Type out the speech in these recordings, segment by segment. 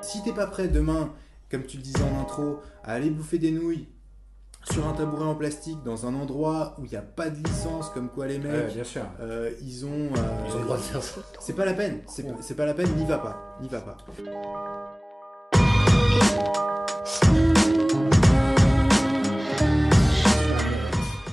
Si t'es pas prêt demain, comme tu le disais en intro, à aller bouffer des nouilles sur un tabouret en plastique dans un endroit où il n'y a pas de licence, comme quoi les mecs, bien sûr. ils ont Ils ont le droit de faire ça. c'est pas la peine, c'est pas la peine, n'y va pas, n'y va pas.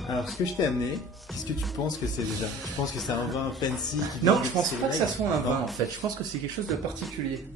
Alors ce que je t'ai amené, qu'est-ce que tu penses que c'est déjà? Tu penses que c'est un vin fancy Non, je pense pas que ça soit un vin en fait. Je pense que c'est quelque chose de particulier.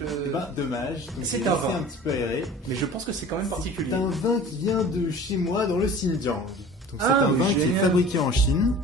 Eh ben, dommage, donc C'est j'ai un laissé vin. un petit peu aéré. Mais je pense que c'est quand même particulier. C'est un vin qui vient de chez moi dans le Xinjiang. Donc c'est Ah, un mais vin qui est génial. fabriqué en Chine.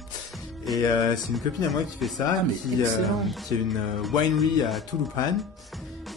Et c'est une copine à moi qui fait ça, mais excellent. qui a une winery à Tulupan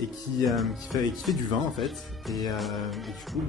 et qui fait du vin en fait. Et du coup,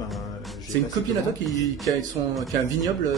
j'ai C'est une passé copine à toi devant. qui a un vignoble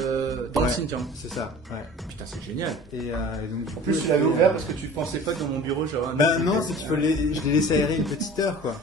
dans le Ouais. Xinjiang. C'est ça, ouais. Putain, c'est génial. Et donc, du En coup, plus, tu l'avais ouvert parce que tu pensais pas que dans mon bureau j'aurais un. Bah non, c'est qu'il faut je l'ai laissé aérer une petite heure quoi.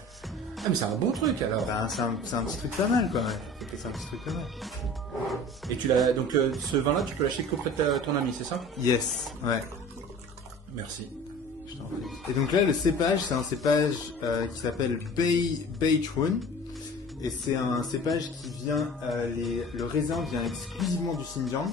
Ah, mais c'est un bon truc alors. Bah, c'est un petit truc pas mal quoi. Ouais. C'est un petit truc pas mal. Et tu l'as donc ce vin-là, tu peux l'acheter qu'auprès de ton ami, c'est ça? Yes, ouais. Merci. Je t'en prie. Et donc là, le cépage, c'est un cépage qui s'appelle Beichun. Et c'est un cépage qui vient, le raisin vient exclusivement du Xinjiang.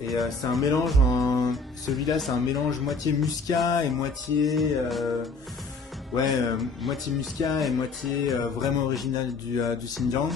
Et c'est un mélange, celui-là, c'est un mélange moitié muscat et moitié, moitié muscat et moitié vraiment original du Xinjiang.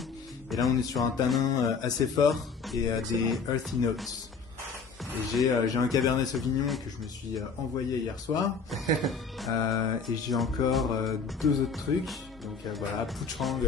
Et là, on est sur un tanin assez fort et des earthy notes. Et j'ai un Cabernet Sauvignon que je me suis envoyé hier soir. Et j'ai encore deux autres trucs. Donc voilà, Puchang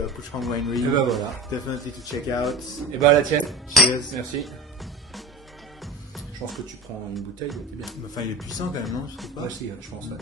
Winery. Et bah voilà. Definitely to check out. Et bah la tienne. Cheers. Merci. Je pense que tu prends une bouteille, c'est bien. Enfin, il est puissant quand même, non? Je trouve pas. Ouais, si, je pense, ouais.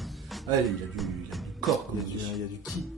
Ah, il y a du corps, comme on dit. Il y a du ki.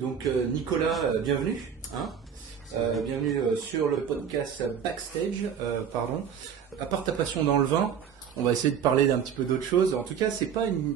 Donc, Nicolas, bienvenue. Hein bienvenue sur le podcast Backstage. Pardon. À part ta passion dans le vin, on va essayer de parler d'un petit peu d'autre chose. En tout cas, c'est pas une.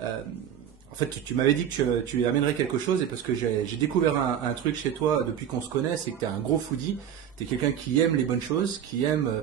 En fait, tu m'avais dit que tu amènerais quelque chose, et parce que j'ai découvert un truc chez toi depuis qu'on se connaît, c'est que tu es un gros foodie. Tu es quelqu'un qui aime les bonnes choses, qui aime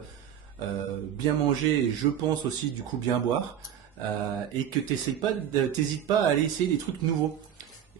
bien manger et je pense aussi du coup bien boire, et que t'hésites pas à aller essayer des trucs nouveaux.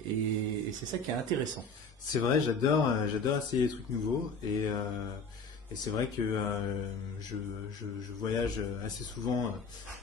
Et c'est ça qui est intéressant. C'est vrai, j'adore essayer des trucs nouveaux et c'est vrai que je voyage assez souvent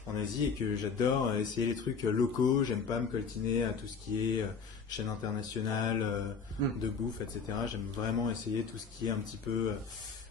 en Asie et que j'adore essayer les trucs locaux. J'aime pas me coltiner à tout ce qui est chaîne internationale de bouffe, etc. J'aime vraiment essayer tout ce qui est un petit peu,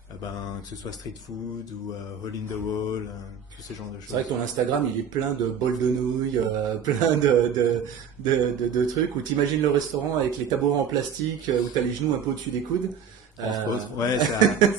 que ce soit street food ou hole in the wall, tous ces genres de choses. C'est vrai que ton Instagram il est plein de bols de nouilles, plein de trucs où tu imagines le restaurant avec les tabourets en plastique où tu as les genoux un peu au-dessus des coudes. Entre autres. Ouais,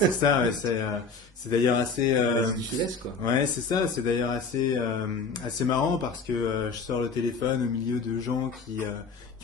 c'est ça. Ouais, c'est d'ailleurs assez. Du sud-est, quoi. Ouais, c'est ça. C'est d'ailleurs assez marrant parce que je sors le téléphone au milieu de gens qui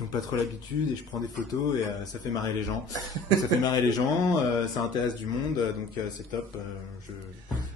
ont pas trop l'habitude et je prends des photos et ça fait marrer les gens. Donc, ça fait marrer les gens, ça intéresse du monde, donc c'est top.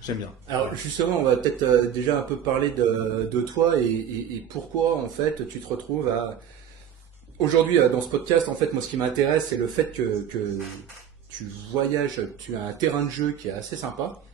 J'aime bien. Alors justement, on va peut-être déjà un peu parler de toi et pourquoi en fait tu te retrouves à aujourd'hui dans ce podcast. En fait, moi, ce qui m'intéresse, c'est le fait que tu voyages, tu as un terrain de jeu qui est assez sympa,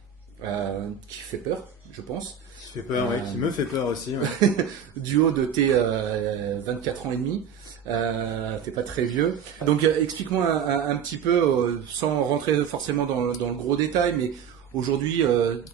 qui fait peur, je pense. Qui fait peur, ouais, qui me fait peur aussi. Ouais. Du haut de tes 24 ans et demi. T'es pas très vieux. Donc explique-moi un petit peu, sans rentrer forcément dans le gros détail, mais aujourd'hui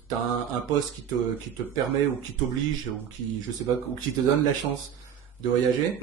tu as un poste qui te permet ou qui t'oblige ou qui, je sais pas, ou qui te donne la chance de voyager.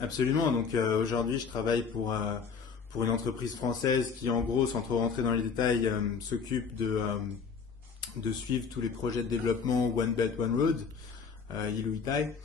Absolument. Donc aujourd'hui, je travaille pour une entreprise française qui, en gros, sans trop rentrer dans les détails, s'occupe de suivre tous les projets de développement One Belt One Road, Iluitai.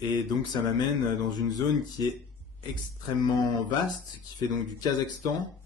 Et donc ça m'amène dans une zone qui est extrêmement vaste, qui fait donc du Kazakhstan,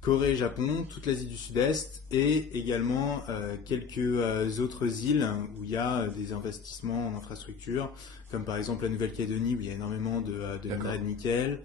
Corée, Japon, toute l'Asie du Sud-Est et également quelques autres îles où il y a des investissements en infrastructure, comme par exemple la Nouvelle-Calédonie où il y a énormément de minerais de nickel,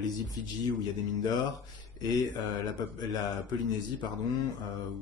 les îles Fidji où il y a des mines d'or et la Polynésie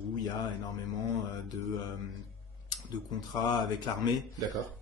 où il y a énormément de contrats avec l'armée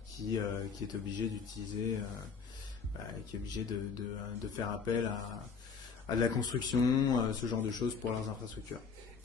qui est obligé d'utiliser, qui est obligé de faire appel à de la construction, ce genre de choses pour leurs infrastructures.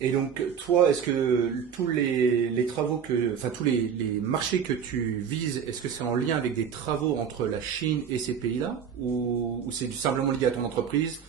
Et donc, toi, est-ce que tous les travaux enfin tous les marchés que tu vises, est-ce que c'est en lien avec des travaux entre la Chine et ces pays-là, ou c'est simplement lié à ton entreprise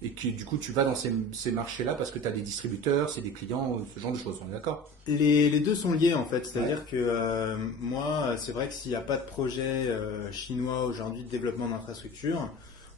et que du coup tu vas dans ces marchés-là parce que tu as des distributeurs, c'est des clients, ce genre de choses, on est d'accord? Les deux sont liés en fait, c'est-à-dire que moi, c'est vrai que s'il n'y a pas de projet chinois aujourd'hui de développement d'infrastructure,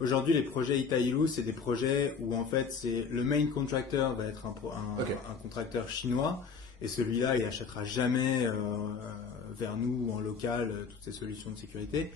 aujourd'hui les projets Itailu, c'est des projets où en fait c'est le main contractor va être Ok. un contracteur chinois et celui-là il achètera jamais vers nous en local toutes ces solutions de sécurité.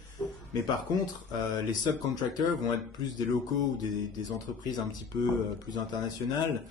Mais par contre, les subcontractors vont être plus des locaux ou des entreprises un petit peu plus internationales.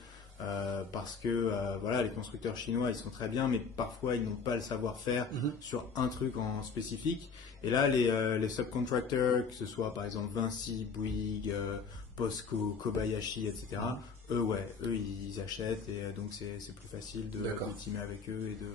Parce que voilà, les constructeurs chinois ils sont très bien, mais parfois ils n'ont pas le savoir-faire Mhm. sur un truc en spécifique. Et là, les subcontractors, que ce soit par exemple Vinci, Bouygues, POSCO, Kobayashi, etc., eux, ils achètent et donc c'est plus facile de D'accord. teamer avec eux et de.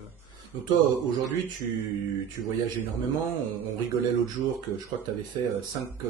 Donc toi, aujourd'hui, tu voyages énormément. On rigolait l'autre jour que je crois que tu avais fait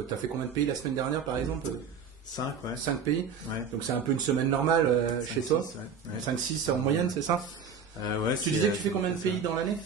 t'as fait combien de pays la semaine dernière, par exemple? 5, ouais. 5 pays. Ouais. Donc c'est un peu une semaine normale chez toi. 5, 6, ouais. 5-6 en moyenne, c'est ça? Ouais, Tu disais que tu fais combien de pays dans l'année?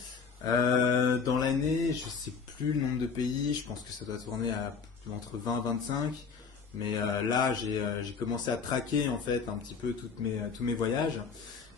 Dans l'année, je sais plus le nombre de pays, je pense que ça doit tourner à entre 20 et 25. Mais là, j'ai commencé à traquer en fait un petit peu tous mes voyages.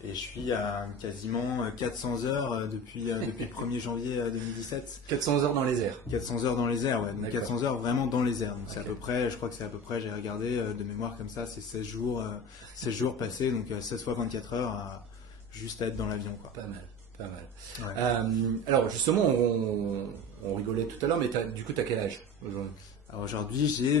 Et je suis à quasiment 400 heures depuis le 1er janvier 2017. 400 heures dans les airs. 400 heures dans les airs, ouais. Donc D'accord. 400 heures vraiment dans les airs. Donc c'est à Ok. peu près, je crois que c'est à peu près, j'ai regardé de mémoire comme ça, c'est 16 jours passés, donc 16 fois 24 heures à juste à être dans l'avion, quoi. Pas mal, pas mal. Ouais. Alors justement, on rigolait tout à l'heure, mais du coup, tu as quel âge aujourd'hui? Alors aujourd'hui, j'ai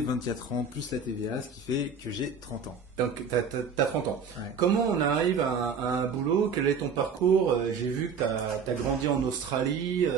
24 ans plus la TVA, ce qui fait que j'ai 30 ans. Donc, tu as 30 ans. Ouais. Comment on arrive à un boulot? Quel est ton parcours? J'ai vu que tu as grandi en Australie,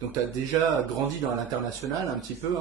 donc tu as déjà grandi dans l'international un petit peu.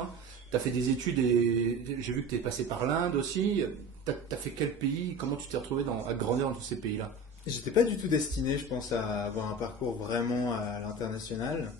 Tu as fait des études et j'ai vu que tu es passé par l'Inde aussi. Tu as fait quel pays? Comment tu t'es retrouvé à grandir dans tous ces pays-là? J'étais pas du tout destiné, je pense, à avoir un parcours vraiment à l'international.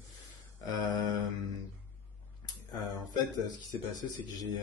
En fait, ce qui s'est passé, c'est que j'ai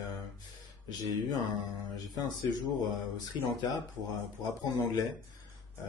fait un séjour au Sri Lanka pour apprendre l'anglais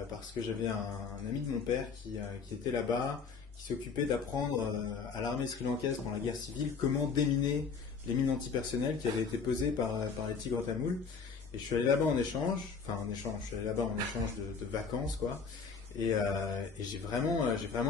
parce que j'avais un ami de mon père qui était là-bas, qui s'occupait d'apprendre à l'armée sri-lankaise pendant la guerre civile comment déminer les mines antipersonnelles qui avaient été posées par les Tigres tamouls. Et je suis allé là-bas en échange, je suis allé là-bas en échange de vacances, quoi. Et j'ai vraiment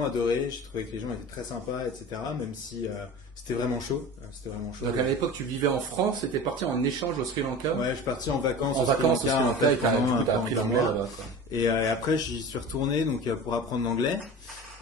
adoré. J'ai trouvé que les gens étaient très sympas, etc. Même si c'était vraiment chaud. C'était vraiment chaud. Donc à l'époque, tu vivais en France et tu es parti en échange au Sri Lanka. Ouais, je suis parti en vacances En vacances au Sri Lanka et tu as pendant appris 10 l'anglais mois. là-bas, quoi. Et après, j'y suis retourné donc pour apprendre l'anglais.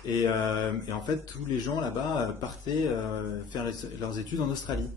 Et en fait, tous les gens là-bas partaient faire leurs études en Australie.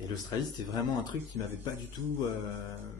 Et l'Australie, c'était vraiment un truc qui m'avait pas du tout.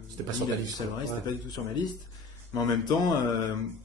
C'était pas mis sur ta la liste, puce à l'oreille, quoi. c'était pas du tout sur ma liste. Mais en même temps,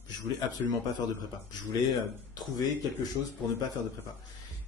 je voulais absolument pas faire de prépa. Je voulais trouver quelque chose pour ne pas faire de prépa.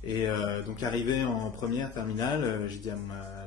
Et donc arrivé en première terminale, j'ai dit à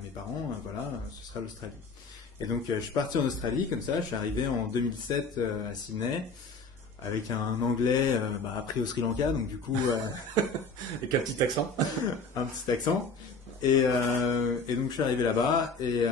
mes parents, voilà, ce sera l'Australie. Et donc je suis parti en Australie comme ça. Je suis arrivé en 2007 à Sydney avec un anglais appris au Sri Lanka, donc du coup Avec un petit accent. un petit accent. Et donc je suis arrivé là-bas et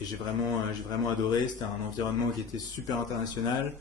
j'ai vraiment adoré. C'était un environnement qui était super international.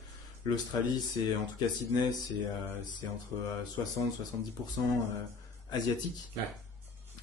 L'Australie, en tout cas Sydney, c'est entre 60-70% asiatique. Ouais.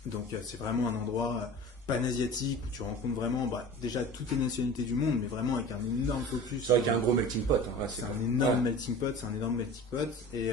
Donc c'est vraiment un endroit pan-asiatique où tu rencontres vraiment déjà toutes les nationalités du monde, mais vraiment avec un énorme focus. C'est vrai qu'il y a un gros melting pot. Ouais, C'est un énorme melting pot, c'est un énorme melting pot. Et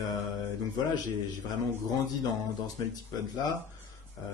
donc voilà, j'ai vraiment grandi dans ce melting pot-là.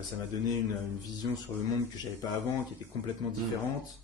Ça m'a donné une vision sur le monde que j'avais pas avant, qui était complètement différente.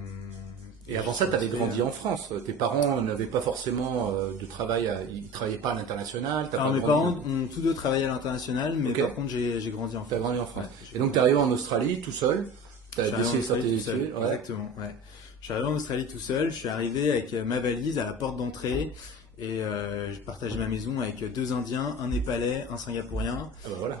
Et avant ça, tu avais grandi en France. Tes parents n'avaient pas forcément de travail, ils ne travaillaient pas à l'international. Alors mes parents ont tous deux travaillé à l'international, mais Ok. par contre j'ai grandi en Tu as France. grandi en France. Ouais. Et donc tu es arrivé en Australie tout seul. Tu as Je suis arrivé en décidé de sortir Australie des tout seul. études. Ouais. Exactement, ouais. Je suis arrivé en Australie tout seul, je suis arrivé avec ma valise à la porte d'entrée et je partageais ma maison avec 2 Indiens, un Népalais, un Singapourien. Ah bah voilà.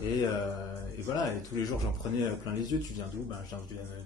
Et voilà, et tous les jours j'en prenais plein les yeux. Tu viens d'où? Je viens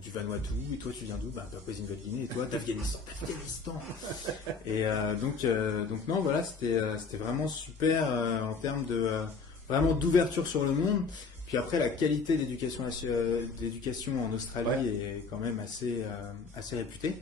du Vanuatu. Et toi tu viens d'où? Papouasie-Nouvelle-Guinée. Et toi d'Afghanistan. Et donc non, voilà, c'était vraiment super en termes de vraiment d'ouverture sur le monde. Puis après, la qualité d'éducation en Australie est quand même assez réputée.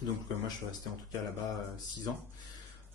Donc moi je suis resté en tout cas là-bas 6 ans.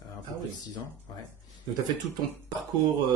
un peu plus de 6 ans. Ouais. Donc tu as fait tout ton parcours,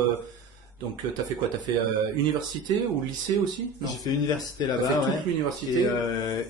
donc tu as fait quoi? Tu as fait université ou lycée aussi? J'ai fait université là-bas, tu as fait toute l'université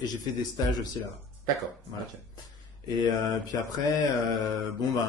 et j'ai fait des stages aussi là-bas. D'accord. Voilà. Et puis après,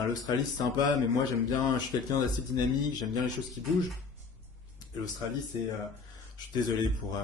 l'Australie c'est sympa, mais moi j'aime bien, je suis quelqu'un d'assez dynamique, j'aime bien les choses qui bougent. Et l'Australie, je suis désolé pour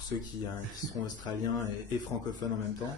ceux qui seront australiens et francophones en même temps,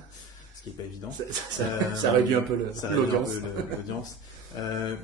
ce qui n'est pas évident. Ça réduit un peu l'audience.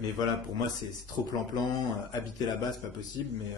Mais voilà, pour moi c'est trop plan-plan. Habiter là-bas, c'est pas possible, mais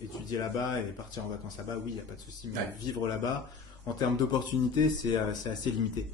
étudier là-bas et partir en vacances là-bas, oui, il n'y a pas de souci. Mais vivre là-bas, en termes d'opportunités, c'est assez limité.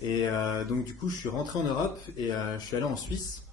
Et donc du coup, je suis rentré en Europe et je suis allé en Suisse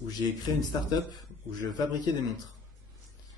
où j'ai créé une start-up où je fabriquais des montres.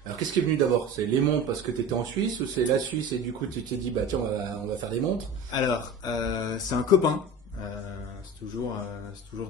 Alors qu'est-ce qui est venu d'abord? C'est les montres parce que tu étais en Suisse ou c'est la Suisse et du coup tu t'es dit bah tiens on va faire des montres? Alors c'est un copain, c'est toujours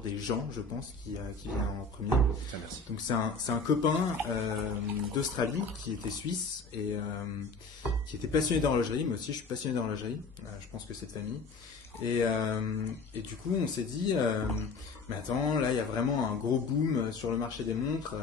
des gens je pense qui viennent en premier. Merci. Donc c'est un copain d'Australie qui était suisse et qui était passionné d'horlogerie. Moi aussi je suis passionné d'horlogerie, je pense que c'est de famille. Et du coup on s'est dit mais attends, là il y a vraiment un gros boom sur le marché des montres.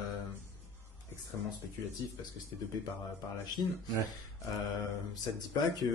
Extrêmement spéculatif parce que c'était dopé par la Chine. Ouais. Ça ne dit pas qu'on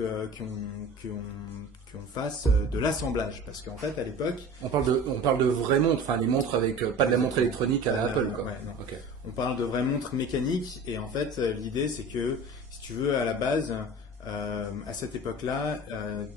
fasse de l'assemblage parce qu'en fait à l'époque on parle de vraies montres, enfin les montres avec pas de la montre électronique à la Apple quoi. Ouais, non. Okay. On parle de vraies montres mécaniques et en fait l'idée c'est que si tu veux à la base à cette époque-là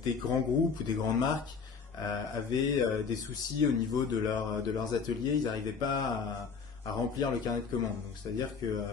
des grands groupes ou des grandes marques avaient des soucis au niveau de leurs ateliers, ils n'arrivaient pas à remplir le carnet de commandes. Donc c'est-à-dire que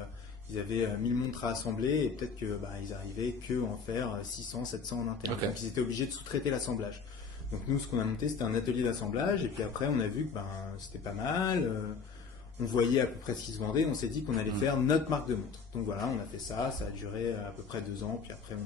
ils avaient 1000 montres à assembler et peut-être que ils arrivaient que en faire 600, 700 en interne. Okay. Donc ils étaient obligés de sous-traiter l'assemblage. Donc nous ce qu'on a monté c'était un atelier d'assemblage et puis après on a vu que c'était pas mal. On voyait à peu près ce qui se vendait. On s'est dit qu'on allait faire notre marque de montre. Donc voilà, on a fait ça. Ça a duré à peu près 2 ans. Puis après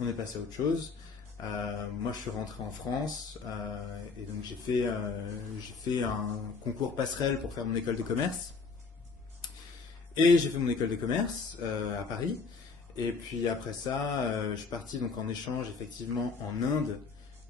on est passé à autre chose. Moi je suis rentré en France et donc j'ai fait un concours passerelle pour faire mon école de commerce et j'ai fait mon école de commerce à Paris et puis après ça je suis parti donc en échange effectivement en Inde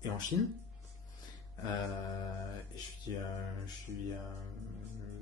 et en Chine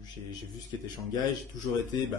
j'ai vu ce qu'était Shanghai. J'ai toujours été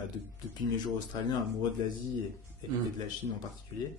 depuis mes jours australiens amoureux de l'Asie et de la Chine en particulier.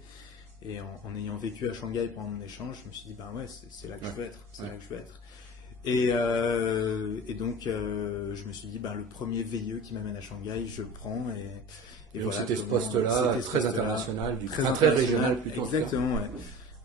Et en ayant vécu à Shanghai pendant mon échange, je me suis dit, c'est là que je veux être. C'est là que je veux être. Et donc, je me suis dit, le premier VIE qui m'amène à Shanghai, je le prends. Et donc, voilà, c'était ce poste-là, très international, très régional plutôt. Exactement,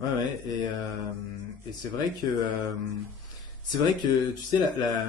ouais. Et c'est vrai que. C'est vrai que, tu sais,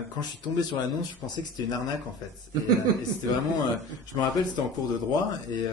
quand je suis tombé sur l'annonce, je pensais que c'était une arnaque en fait. Et c'était vraiment. Je me rappelle, c'était en cours de droit et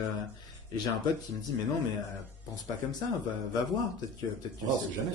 j'ai un pote qui me dit mais non mais pense pas comme ça, va voir, peut-être que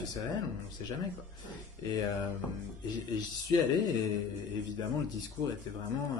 c'est réel, on ne sait jamais quoi. Et j'y suis allé et évidemment le discours était vraiment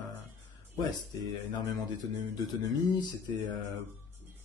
c'était énormément d'autonomie, c'était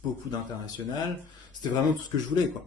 beaucoup d'international, c'était vraiment tout ce que je voulais quoi.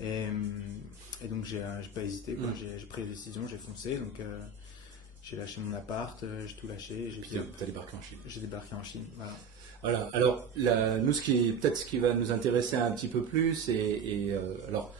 Et donc j'ai pas hésité quoi. J'ai pris la décision, j'ai foncé donc j'ai lâché mon appart, j'ai tout lâché. T'as débarqué en Chine. J'ai débarqué en Chine, voilà. Voilà, alors nous ce qui va nous intéresser un petit peu plus alors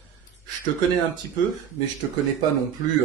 je te connais un petit peu mais je te connais pas non plus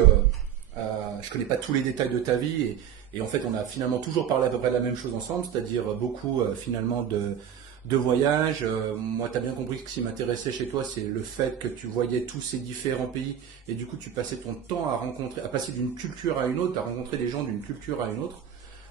je connais pas tous les détails de ta vie et en fait on a finalement toujours parlé à peu près de la même chose ensemble, c'est-à-dire beaucoup finalement de voyages. Moi tu as bien compris que ce qui m'intéressait chez toi c'est le fait que tu voyais tous ces différents pays et du coup tu passais ton temps à passer d'une culture à une autre, à rencontrer des gens d'une culture à une autre.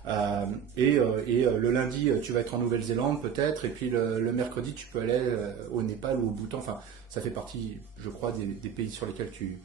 Le lundi tu vas être en Nouvelle-Zélande peut-être et puis le mercredi tu peux aller au Népal ou au Bhoutan, enfin ça fait partie je crois des pays sur lesquels tu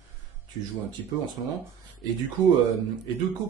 joues un petit peu en ce moment et du coup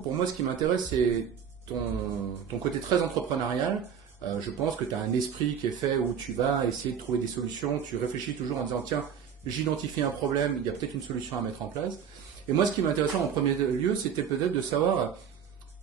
pour moi ce qui m'intéresse c'est ton côté très entrepreneurial. Je pense que tu as un esprit qui est fait où tu vas essayer de trouver des solutions, tu réfléchis toujours en disant tiens j'identifie un problème, il y a peut-être une solution à mettre en place et moi ce qui m'intéressait en premier lieu c'était peut-être de savoir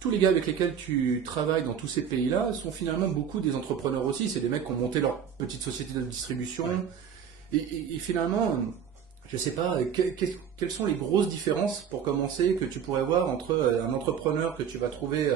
tous les gars avec lesquels tu travailles dans tous ces pays-là sont finalement beaucoup des entrepreneurs aussi. C'est des mecs qui ont monté leur petite société de distribution. Ouais. Et finalement, je ne sais pas, quelles sont les grosses différences pour commencer que tu pourrais voir entre un entrepreneur que tu vas trouver,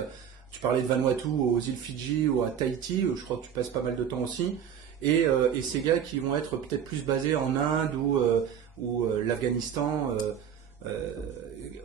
tu parlais de Vanuatu aux îles Fidji ou à Tahiti, où je crois que tu passes pas mal de temps aussi, et ces gars qui vont être peut-être plus basés en Inde ou l'Afghanistan.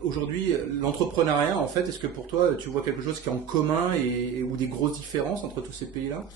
aujourd'hui, l'entrepreneuriat, en fait, est-ce que pour toi, tu vois quelque chose qui est en commun ou des grosses différences entre tous ces pays-là?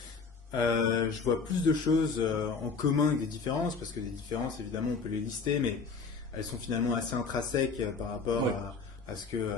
Je vois plus de choses en commun que des différences, parce que des différences, évidemment, on peut les lister, mais elles sont finalement assez intrinsèques par rapport Ouais. à ce que...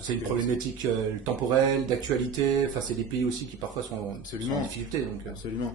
C'est une problématique temporelle, d'actualité. Enfin, c'est des pays aussi qui parfois sont en Absolument. difficulté. Donc, Absolument.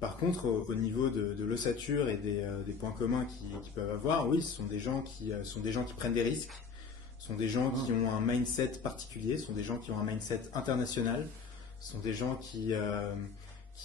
Par contre, au niveau de l'ossature et des points communs qu'ils peuvent avoir, oui, ce sont des gens sont des gens qui prennent des risques, ce sont des gens qui ont un mindset particulier, ce sont des gens qui ont un mindset international, ce sont des gens qui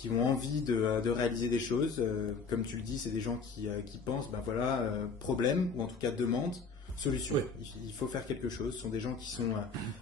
ont envie de réaliser des choses. Comme tu le dis, c'est des gens qui pensent, ben voilà, problème, ou en tout cas demande, solution. Oui. Il faut faire quelque chose. Ce sont des gens qui sont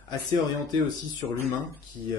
assez orientés aussi sur l'humain, qui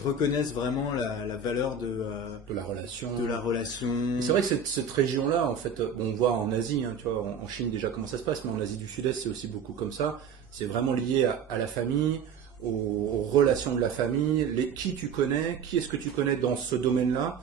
reconnaissent vraiment la valeur de la relation. de la relation. Et c'est vrai que cette région-là, en fait, bon, on voit en Asie, hein, tu vois, en Chine déjà comment ça se passe, mais en Asie du Sud-Est, c'est aussi beaucoup comme ça. C'est vraiment lié à la famille, aux relations de la famille, qui tu connais, qui est-ce que tu connais dans ce domaine-là.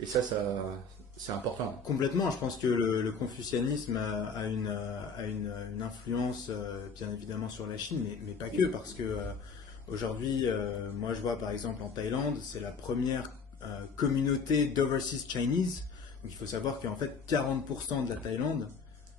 Et ça c'est important. Complètement, je pense que le confucianisme a une influence bien évidemment sur la Chine, mais pas que, parce que aujourd'hui, moi je vois par exemple en Thaïlande, c'est la première communauté d'Overseas Chinese. Donc il faut savoir qu'en fait 40% de la Thaïlande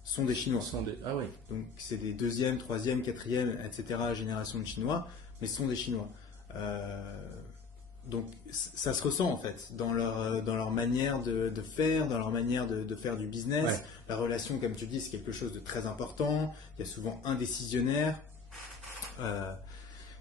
sont des Chinois. Ah oui. Donc c'est des deuxième, troisième, quatrième, etc. génération de Chinois, mais ce sont des Chinois. Donc ça se ressent en fait dans leur manière de faire, dans leur manière de faire du business. Ouais. La relation, comme tu dis, c'est quelque chose de très important. Il y a souvent un décisionnaire.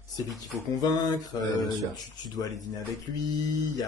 C'est lui qu'il faut convaincre. Bien sûr. Tu dois aller dîner avec lui.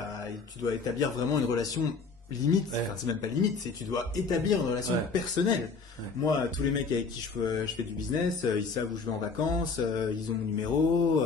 Tu dois établir vraiment une relation limite. Ouais. Enfin, c'est même pas limite, c'est tu dois établir une relation Ouais. personnelle. Ouais. Moi, tous les mecs avec qui je fais du business, ils savent où je vais en vacances, ils ont mon numéro.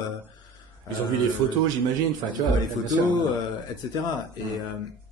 Ils ont vu les photos, j'imagine. Enfin, tu tu vois, vois les bien sûr. photos, etc. Ouais.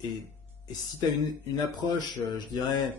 Et si tu as une approche, je dirais,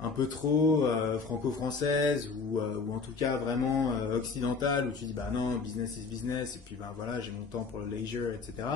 un peu trop franco-française ou en tout cas vraiment occidentale, où tu dis bah non, business is business, et puis bah voilà, j'ai mon temps pour le leisure, etc.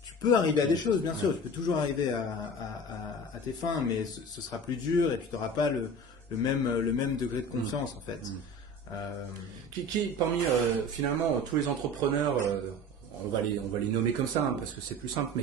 Tu peux arriver à des choses, bien sûr, tu peux toujours arriver à tes fins, mais ce sera plus dur et puis tu n'auras pas le même degré de confiance en fait. Qui parmi finalement tous les entrepreneurs, on va les nommer comme ça, hein, parce que c'est plus simple,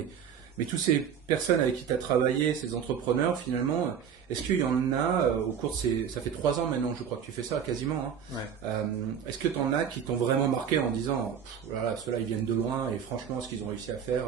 mais toutes ces personnes avec qui tu as travaillé, ces entrepreneurs finalement, est-ce qu'il y en a au cours de ça fait 3 ans maintenant, je crois que tu fais ça quasiment, hein. Ouais. Est-ce que tu en as qui t'ont vraiment marqué en disant voilà, ceux-là ils viennent de loin et franchement ce qu'ils ont réussi à faire,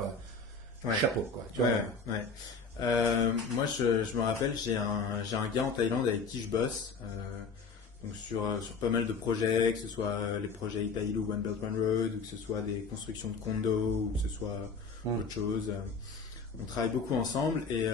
Ouais. chapeau quoi, tu vois. Ouais. Moi, je me rappelle, j'ai un gars en Thaïlande avec qui je bosse, donc sur pas mal de projets, que ce soit les projets Itaïlu One Belt One Road, ou que ce soit des constructions de condos, ou que ce soit autre chose. On travaille beaucoup ensemble et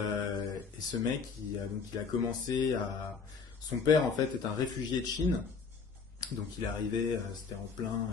ce mec, il a commencé à... Son père, en fait, est un réfugié de Chine, donc il est arrivé, c'était en plein...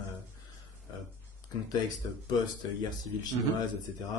contexte post-guerre civile chinoise, etc.,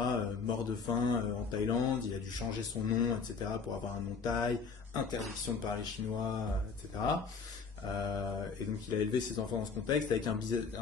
mort de faim en Thaïlande, il a dû changer son nom, etc., pour avoir un nom thaï, interdiction de parler chinois, etc. Et donc il a élevé ses enfants dans ce contexte avec un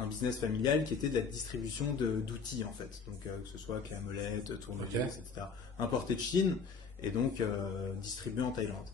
business familial qui était de la distribution d'outils, en fait. Donc que ce soit clé à molette, tournevis, etc., importé de Chine et donc distribué en Thaïlande.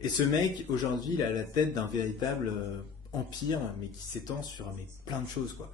Et ce mec, aujourd'hui, il est à la tête d'un véritable empire, mais qui s'étend sur plein de choses, quoi.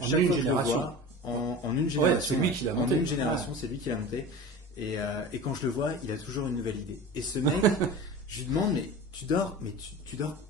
En une génération. En une génération. Ouais, c'est lui qui l'a monté. En une génération, c'est lui qui l'a monté. Et quand je le vois, il a toujours une nouvelle idée. Et ce mec, je lui demande, mais tu dors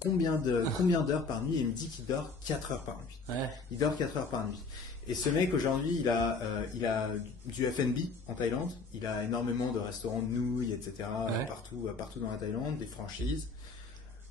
combien d'heures par nuit? Et il me dit qu'il dort 4 heures par nuit. Ouais. Il dort 4 heures par nuit. Et ce mec, aujourd'hui, il a du F&B en Thaïlande. Il a énormément de restaurants de nouilles, etc. Ouais. Partout dans la Thaïlande, des franchises.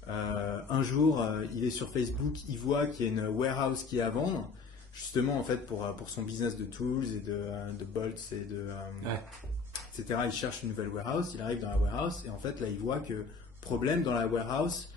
Un jour, il est sur Facebook, il voit qu'il y a une warehouse qui est à vendre, justement en fait pour son business de tools et de bolts et etc. Il cherche une nouvelle warehouse, il arrive dans la warehouse et en fait là il voit que problème dans la warehouse,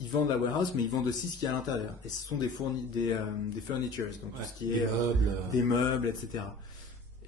ils vendent la warehouse mais ils vendent aussi ce qu'il y a à l'intérieur et ce sont des furnitures, donc tout ce qui est des meubles, etc.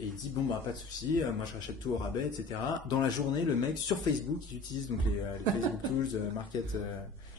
Et il dit bon bah pas de souci, moi je rachète tout au rabais, etc. Dans la journée, le mec sur Facebook, il utilise donc les Facebook Tools,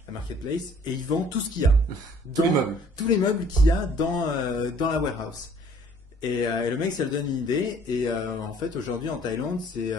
la marketplace, et il vend tout ce qu'il y a, tous les meubles qu'il y a dans la warehouse. Et le mec, ça lui donne une idée. Et en fait, aujourd'hui en Thaïlande, c'est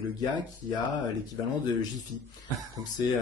le gars qui a l'équivalent de Jiffy. Donc c'est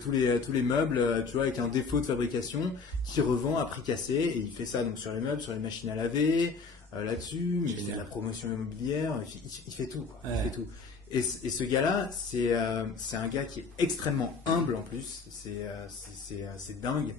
tous les meubles, tu vois, avec un défaut de fabrication, qui revend à prix cassé. Et il fait ça donc sur les meubles, sur les machines à laver, là-dessus. Il fait la promotion immobilière. Il fait tout, quoi. Il fait tout. Et ce gars-là, c'est un gars qui est extrêmement humble en plus. C'est dingue.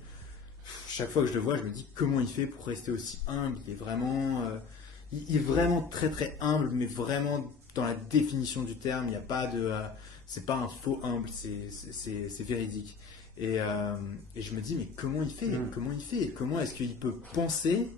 Chaque fois que je le vois, je me dis comment il fait pour rester aussi humble. Il est vraiment très très humble, mais vraiment dans la définition du terme. Il n'y a pas de, c'est pas un faux humble, c'est véridique. Et je me dis mais comment il fait? Comment il fait? Comment est-ce qu'il peut penser,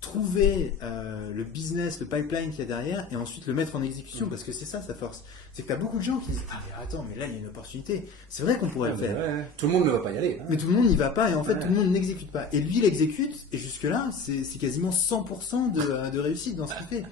trouver le business, le pipeline qu'il y a derrière, et ensuite le mettre en exécution? Parce que c'est ça sa force. C'est que tu as beaucoup de gens qui disent ah mais attends, mais là il y a une opportunité. C'est vrai qu'on pourrait le faire. Ouais. Tout le monde ne va pas y aller. Mais tout le monde n'y va pas, et en fait tout le monde n'exécute pas. Et lui il exécute, et jusque-là c'est quasiment 100% de réussite dans ce qu'il fait.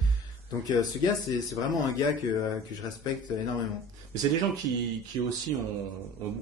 Donc ce gars c'est vraiment un gars que je respecte énormément. Mais c'est des gens qui aussi ont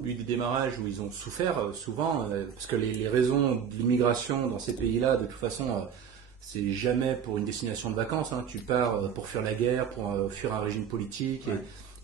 eu des démarrages où ils ont souffert souvent, parce que les raisons de l'immigration dans ces pays-là, de toute façon, c'est jamais pour une destination de vacances. Hein. Tu pars pour fuir la guerre, pour fuir un régime politique. Ouais.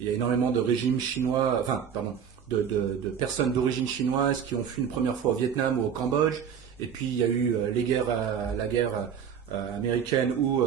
Et il y a énormément de régimes chinois, enfin, pardon, de personnes d'origine chinoise qui ont fui une première fois au Vietnam ou au Cambodge. Et puis il y a eu la guerre américaine ou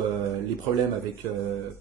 les problèmes avec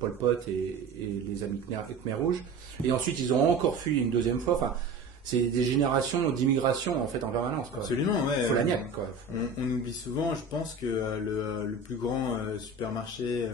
Pol Pot et les amis Khmer Rouge. Et ensuite ils ont encore fui une deuxième fois. Enfin, c'est des générations d'immigration en fait en permanence. Quoi. Absolument, ouais. Faut la niaque, quoi. On oublie souvent, je pense que le plus grand supermarché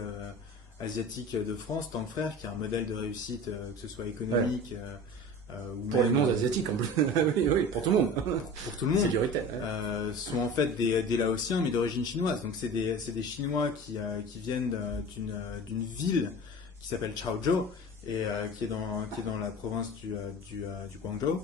asiatique de France, Tang Frères, qui est un modèle de réussite, que ce soit économique. Pour les non-asiatiques en plus. oui, pour tout le monde. Pour tout le monde. C'est du retail. Sont en fait des Laotiens, mais d'origine chinoise. Donc c'est des Chinois qui viennent d'une ville qui s'appelle Chaozhou et qui est dans la province du Guangzhou,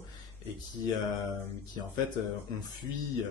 et qui en fait ont fui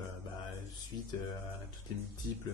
suite à toutes les multiples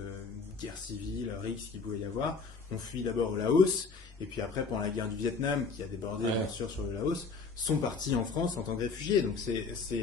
guerres civiles, rixes qu'il pouvait y avoir. On fuit d'abord au Laos, et puis après, pendant la guerre du Vietnam, qui a débordé bien sûr sur le Laos, sont partis en France en tant que réfugiés. Donc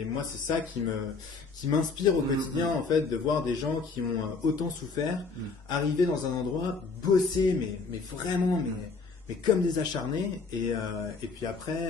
moi, c'est ça qui m'inspire au quotidien, en fait, de voir des gens qui ont autant souffert, arriver dans un endroit, bosser, mais vraiment, mais comme des acharnés, et puis après,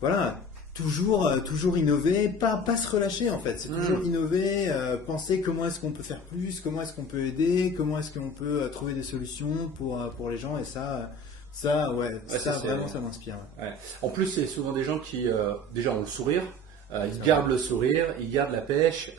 voilà. Toujours innover, pas se relâcher en fait, c'est toujours innover, penser comment est-ce qu'on peut faire plus, comment est-ce qu'on peut aider, comment est-ce qu'on peut trouver des solutions pour les gens, et ça vraiment ça m'inspire. Ouais. En plus c'est souvent des gens qui déjà ont le sourire, ils gardent le sourire, ils gardent la pêche,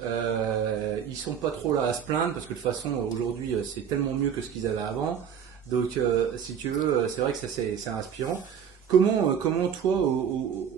ils sont pas trop là à se plaindre parce que de toute façon aujourd'hui c'est tellement mieux que ce qu'ils avaient avant, donc si tu veux c'est vrai que ça c'est inspirant. Comment toi,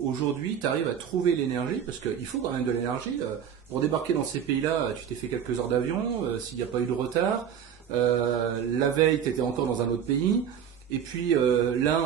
aujourd'hui, tu arrives à trouver l'énergie? Parce qu'il faut quand même de l'énergie. Pour débarquer dans ces pays-là, tu t'es fait quelques heures d'avion, s'il n'y a pas eu de retard. La veille, tu étais encore dans un autre pays. Et puis là,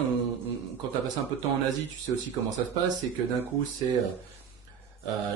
quand tu as passé un peu de temps en Asie, tu sais aussi comment ça se passe. C'est que d'un coup, c'est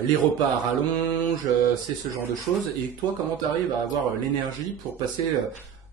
les repas à rallonge, c'est ce genre de choses. Et toi, comment tu arrives à avoir l'énergie pour passer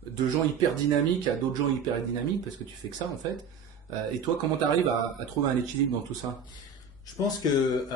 de gens hyper dynamiques à d'autres gens hyper dynamiques? Parce que tu fais que ça, en fait. Et toi, comment tu arrives à trouver un équilibre dans tout ça? Je pense que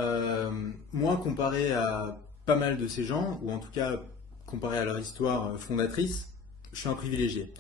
moi, comparé à pas mal de ces gens, ou en tout cas comparé à leur histoire fondatrice, je suis un privilégié.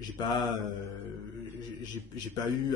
J'ai pas eu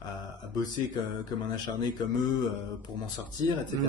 à bosser comme un acharné comme eux pour m'en sortir, etc.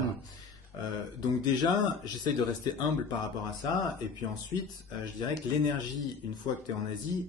Donc déjà, j'essaye de rester humble par rapport à ça. Et puis ensuite, je dirais que l'énergie, une fois que tu es en Asie,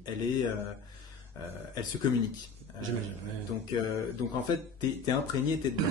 elle se communique. Donc en fait, tu es imprégné, tu es dedans.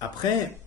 Après,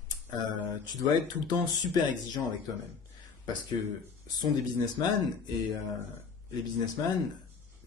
tu dois être tout le temps super exigeant avec toi-même. Parce que ce sont des businessmen, et les businessmen,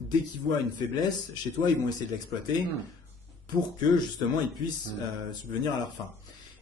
dès qu'ils voient une faiblesse chez toi, ils vont essayer de l'exploiter pour que justement ils puissent subvenir à leurs fins.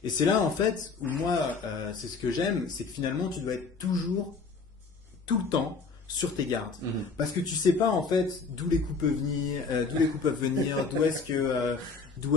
Et c'est là en fait où moi, c'est ce que j'aime, c'est que finalement tu dois être toujours, tout le temps, sur tes gardes, parce que tu sais pas en fait d'où les coups peuvent venir, d'où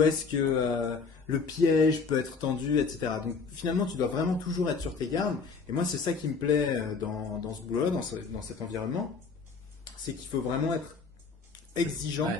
est-ce que le piège peut être tendu, etc. Donc finalement tu dois vraiment toujours être sur tes gardes, et moi c'est ça qui me plaît dans ce boulot, dans cet environnement, c'est qu'il faut vraiment être exigeant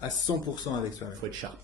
à 100% avec soi-même. Il faut être sharp.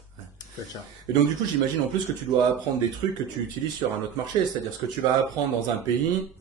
Et donc du coup j'imagine en plus que tu dois apprendre des trucs que tu utilises sur un autre marché, c'est-à-dire ce que tu vas apprendre dans un pays,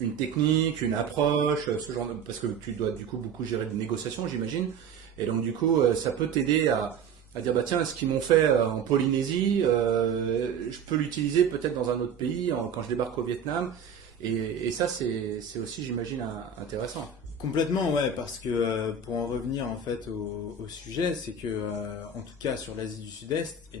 une technique, une approche, ce genre parce que tu dois du coup beaucoup gérer des négociations, j'imagine. Et donc du coup, ça peut t'aider à dire bah tiens, ce qu'ils m'ont fait en Polynésie, je peux l'utiliser peut-être dans un autre pays quand je débarque au Vietnam. Et ça, c'est aussi, j'imagine, intéressant. Complètement, ouais, parce que pour en revenir en fait au sujet, c'est que en tout cas sur l'Asie du Sud-Est et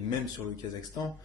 même sur le Kazakhstan,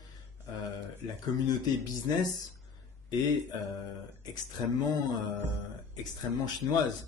la communauté business est extrêmement chinoise.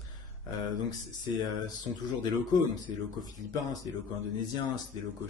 Donc ce sont toujours des locaux, donc c'est des locaux philippins, c'est des locaux indonésiens, c'est des locaux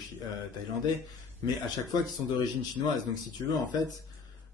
thaïlandais, mais à chaque fois qui sont d'origine chinoise. Donc si tu veux, en fait,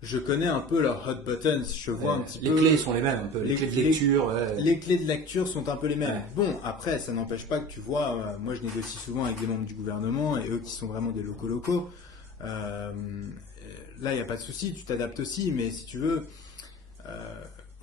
je connais un peu leurs hot buttons, je vois un petit les peu. clés sont les mêmes, un peu. Les clés de lecture. Les clés de lecture sont un peu les mêmes. Ouais. Bon, après, ça n'empêche pas que tu vois, moi je négocie souvent avec des membres du gouvernement et eux qui sont vraiment des locaux. Là, il n'y a pas de souci, tu t'adaptes aussi, mais si tu veux,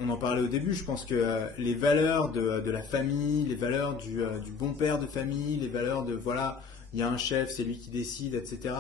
on en parlait au début, je pense que les valeurs de la famille, les valeurs du bon père de famille, les valeurs de, voilà, il y a un chef, c'est lui qui décide, etc.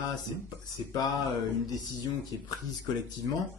C'est pas une décision qui est prise collectivement.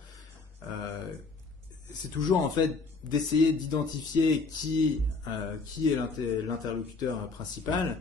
C'est toujours en fait d'essayer d'identifier qui est l'interlocuteur principal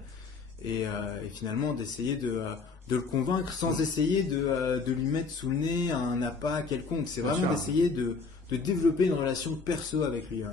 et finalement d'essayer de le convaincre sans essayer de lui mettre sous le nez un appât quelconque. C'est Bien vraiment sûr. d'essayer de développer une relation perso avec lui. Ouais.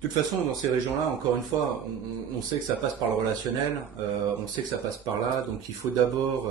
De toute façon, dans ces régions-là, encore une fois, on sait que ça passe par le relationnel, on sait que ça passe par là, donc il faut d'abord,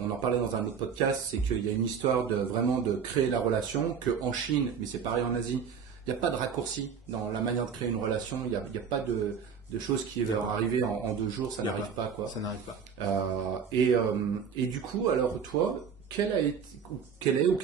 on en parlait dans un autre podcast, c'est qu'il y a une histoire de vraiment de créer la relation, qu'en Chine, mais c'est pareil en Asie, il n'y a pas de raccourci dans la manière de créer une relation, il n'y a pas de choses qui vont arriver en 2 jours, ça n'arrive pas, quoi. Ça n'arrive pas. Et du coup, alors toi, quels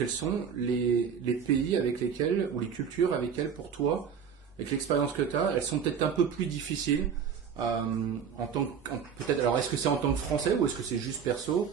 sont les pays avec lesquels, ou les cultures avec lesquelles pour toi, avec l'expérience que tu as, elles sont peut-être un peu plus difficiles peut-être. Alors, est-ce que c'est en tant que Français ou est-ce que c'est juste perso?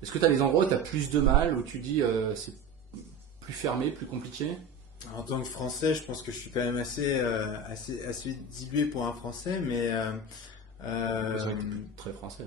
Est-ce que tu as des endroits où tu as plus de mal, où tu dis c'est plus fermé, plus compliqué? En tant que Français, je pense que je suis quand même assez dilué pour un Français, mais Très français.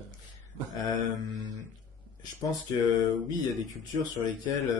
je pense que oui, il y a des cultures sur lesquelles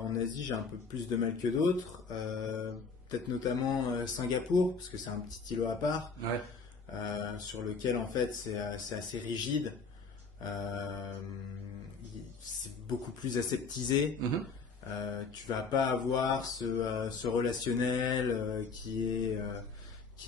en Asie j'ai un peu plus de mal que d'autres. Peut-être notamment Singapour, parce que c'est un petit îlot à part, Ouais. sur lequel en fait c'est assez rigide. C'est beaucoup plus aseptisé. Mhm. Tu vas pas avoir ce relationnel qui est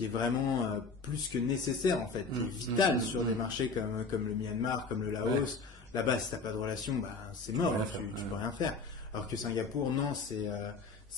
vraiment plus que nécessaire en fait, qui est vital sur des marchés comme le Myanmar, comme le Laos. Ouais. Là-bas, si t'as pas de relation, bah, c'est mort, rien tu faire. peux rien faire. Alors que Singapour, non, c'est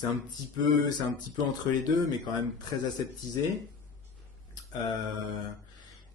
un petit peu entre les deux, mais quand même très aseptisé.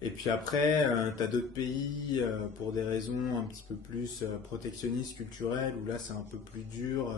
Et puis après, tu as d'autres pays pour des raisons un petit peu plus protectionnistes, culturelles, où là c'est un peu plus dur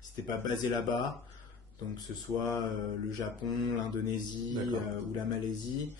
si t'es pas basé là-bas. Donc que ce soit le Japon, l'Indonésie ou la Malaisie.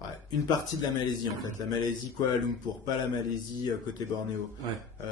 Ouais, une partie de la Malaisie en fait, la Malaisie Kuala Lumpur, pas la Malaisie côté Bornéo. Ouais.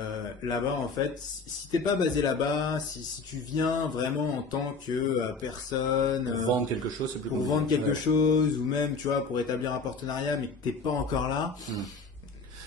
Là-bas en fait, si t'es pas basé là-bas, si tu viens vraiment en tant que personne Pour vendre quelque chose, c'est plus pour compliqué. vendre quelque Ouais. chose ou même tu vois pour établir un partenariat mais que t'es pas encore là,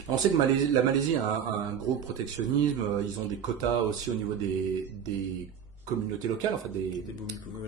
On sait que la Malaisie a un gros protectionnisme, ils ont des quotas aussi au niveau des communautés locales, en fait,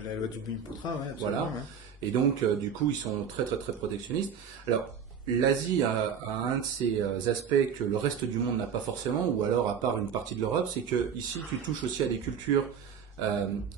la loi du Bumiputera, ouais, absolument, voilà. ouais. Et donc, du coup, ils sont très, très, très protectionnistes. Alors, l'Asie a un de ces aspects que le reste du monde n'a pas forcément, ou alors à part une partie de l'Europe, c'est que ici, tu touches aussi à des cultures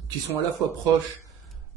qui sont à la fois proches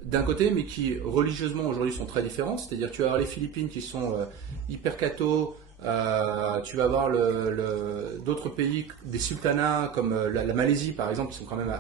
d'un côté, mais qui religieusement aujourd'hui sont très différentes. C'est-à-dire, tu vas avoir les Philippines qui sont hyper cathos. Tu vas avoir d'autres pays, des sultanats comme la Malaisie par exemple, qui sont quand même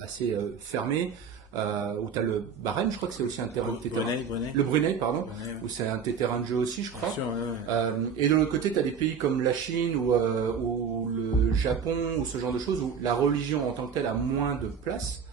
assez fermés. Où tu as le Bahreïn, je crois que c'est aussi un terrain de Brunei. Le Brunei, pardon, Brunei, ouais. où c'est un terrain de jeu aussi, je crois. Bien sûr, ouais. Et de l'autre côté, tu as des pays comme la Chine ou le Japon ou ce genre de choses où la religion en tant que telle a moins de place.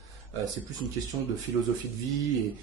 C'est plus une question de philosophie de vie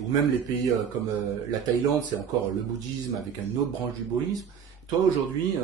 ou même les pays comme la Thaïlande, c'est encore le bouddhisme avec une autre branche du bouddhisme. Toi aujourd'hui,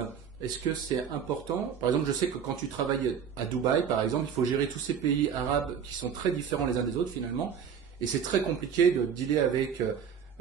est-ce que c'est important? Par exemple, je sais que quand tu travailles à Dubaï, par exemple, il faut gérer tous ces pays arabes qui sont très différents les uns des autres finalement, et c'est très compliqué de dealer avec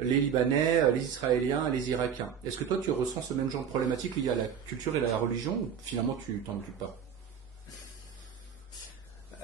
les Libanais, les Israéliens, les Irakiens. Est-ce que toi tu ressens ce même genre de problématique liée à la culture et à la religion, ou finalement tu t'en occupes pas?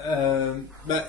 Bah,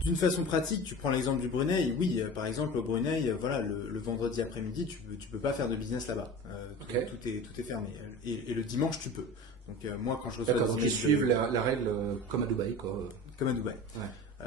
d'une façon pratique, tu prends l'exemple du Brunei. Oui, par exemple, au Brunei, voilà, le vendredi après-midi, tu peux pas faire de business là-bas. Ok. Tout est fermé. Et le dimanche, tu peux. Donc, moi, quand je reçois D'accord, des donc ils emails suivent la règle comme à Dubaï, quoi. comme à Dubaï. Ouais.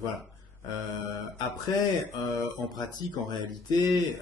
Voilà. Après, en pratique, en réalité,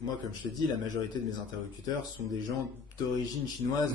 moi, comme je t'ai dit, la majorité de mes interlocuteurs sont des gens d'origine chinoise,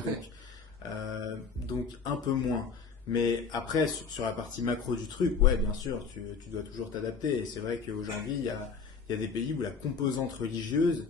donc un peu moins. Mais après, sur la partie macro du truc, ouais, bien sûr, tu dois toujours t'adapter. Et c'est vrai qu'aujourd'hui, il y a des pays où la composante religieuse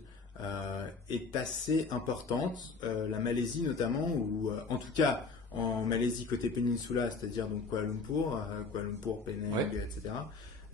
est assez importante. La Malaisie notamment, ou en tout cas en Malaisie côté péninsula, c'est-à-dire donc Kuala Lumpur, Penang, Ouais. etc.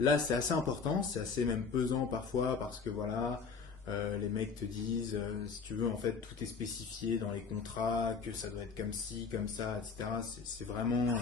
Là, c'est assez important, c'est assez même pesant parfois parce que voilà, les mecs te disent, si tu veux, en fait, tout est spécifié dans les contrats, que ça doit être comme ci, comme ça, etc. C'est vraiment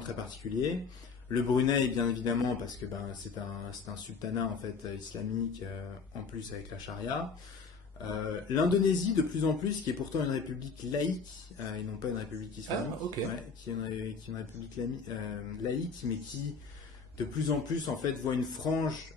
très particulier. Le Brunei, bien évidemment, parce que ben, c'est un sultanat en fait islamique, en plus avec la charia. L'Indonésie, de plus en plus, qui est pourtant une république laïque, et non pas une république islamique, Ah, ok. qui est une république laïque, mais qui de plus en plus en fait voit une frange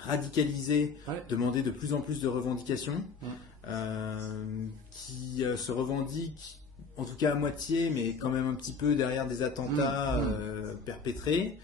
radicalisée Ouais. demander de plus en plus de revendications, Ouais. qui se revendique en tout cas à moitié, mais quand même un petit peu derrière des attentats perpétrés.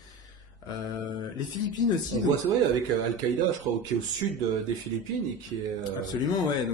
Les Philippines aussi. On donc- voit ça, ouais, avec Al-Qaïda, je crois, qui est au sud des Philippines et qui est. Absolument, ouais.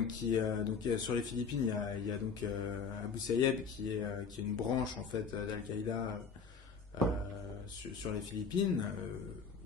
Sur les Philippines, il y a donc Abu Sayyaf qui est une branche en fait d'Al-Qaïda sur les Philippines.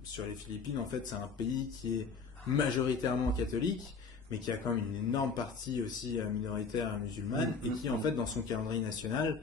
Sur les Philippines, en fait, c'est un pays qui est majoritairement catholique, mais qui a quand même une énorme partie aussi minoritaire musulmane, et qui, en fait, dans son calendrier national,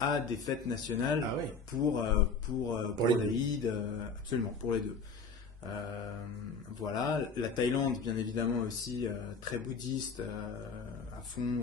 a des fêtes nationales Ah ouais. pour les l'Aïd, absolument, pour les deux. Voilà, la Thaïlande, bien évidemment, aussi très bouddhiste, à fond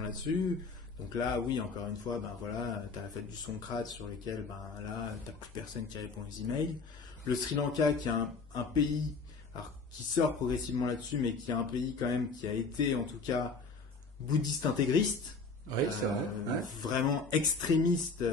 là-dessus. Donc là, oui, encore une fois, ben voilà, tu as la fête du Songkran sur lequel, ben là, tu plus personne qui répond aux emails. Le Sri Lanka, qui est un pays alors, qui sort progressivement là-dessus, mais qui est un pays quand même qui a été, en tout cas, bouddhiste intégriste. Oui, c'est vrai. Ouais. Vraiment extrémiste.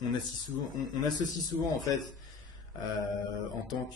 On associe souvent, en fait, en tant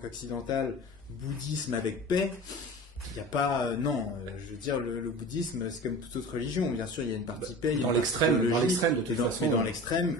qu'occidental, bouddhisme avec paix. Il n'y a pas. Non, je veux dire, le bouddhisme, c'est comme toute autre religion. Bien sûr, il y a une partie paix. il y a Dans une l'extrême, partie dans l'extrême de et toute dans, façon. mais dans l'extrême,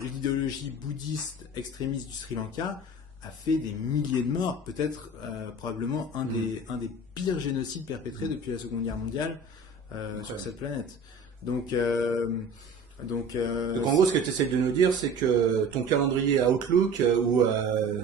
l'idéologie bouddhiste extrémiste du Sri Lanka a fait des milliers de morts, peut-être probablement un des pires génocides perpétrés depuis la Seconde Guerre mondiale sur cette planète. Donc Donc en gros, ce que tu essaies de nous dire, c'est que ton calendrier Outlook ou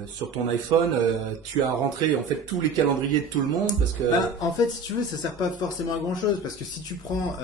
sur ton iPhone, tu as rentré en fait tous les calendriers de tout le monde parce que. En fait, si tu veux, ça sert pas forcément à grand chose parce que si tu prends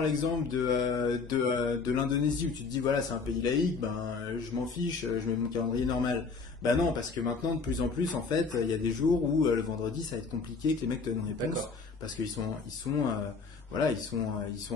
l'exemple de l'Indonésie où tu te dis voilà c'est un pays laïque, ben je m'en fiche, je mets mon calendrier normal. Ben non, parce que maintenant de plus en plus en fait, il y a des jours où le vendredi ça va être compliqué que les mecs te donnent une réponse D'accord. parce qu'ils sont en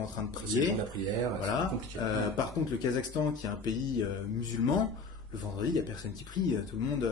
train de C'est prier. la prière, Voilà. c'est compliqué. Par contre, le Kazakhstan, qui est un pays musulman, le vendredi, il n'y a personne qui prie. Tout le monde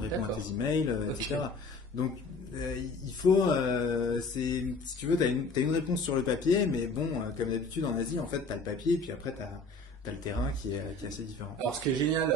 répond à D'accord. tes emails, Ok. etc. Donc, il faut, si tu veux, tu as une réponse sur le papier, mais bon, comme d'habitude en Asie, en fait, tu as le papier, puis après, tu as le terrain qui est assez différent. Alors, ce qui est génial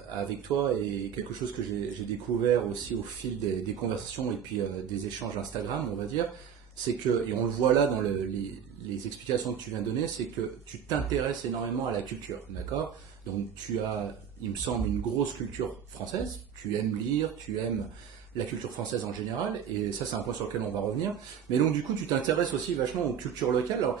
avec toi et quelque chose que j'ai découvert aussi au fil des conversations et puis des échanges Instagram, on va dire, c'est que, et on le voit là dans les explications que tu viens de donner, c'est que tu t'intéresses énormément à la culture, d'accord? Donc, tu as, il me semble, une grosse culture française, tu aimes lire, tu aimes la culture française en général, et ça, c'est un point sur lequel on va revenir. Mais donc, du coup, tu t'intéresses aussi vachement aux cultures locales. Alors,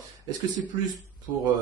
est-ce que c'est plus pour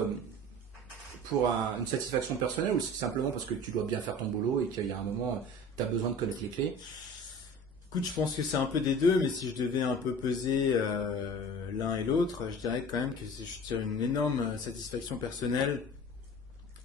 une satisfaction personnelle ou c'est simplement parce que tu dois bien faire ton boulot et qu'il y a un moment, tu as besoin de connaître les clés? Écoute, je pense que c'est un peu des deux, mais si je devais un peu peser l'un et l'autre, je dirais quand même que je tire une énorme satisfaction personnelle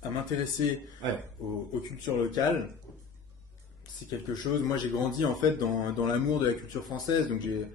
à m'intéresser Ouais. aux cultures locales. C'est quelque chose. Moi, j'ai grandi en fait dans l'amour de la culture française, donc j'ai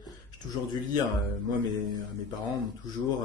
toujours dû lire. Moi, mes parents m'ont toujours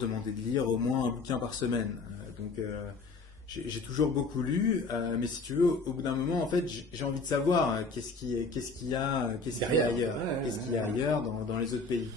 demandé de lire au moins un bouquin par semaine. Donc j'ai toujours beaucoup lu, mais si tu veux, au bout d'un moment, en fait, j'ai envie de savoir qu'est-ce qu'il y a Derrière. ailleurs, Ouais, qu'est-ce qu'il y a ouais. ailleurs dans les autres pays.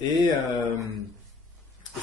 Et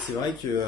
c'est vrai que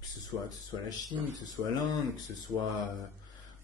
que ce soit la Chine, que ce soit l'Inde, que ce soit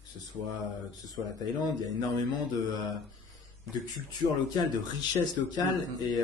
la Thaïlande. Il y a énormément de culture locale, de richesse locale. Et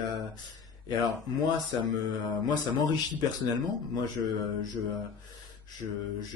alors, moi, ça m'enrichit personnellement. Moi, je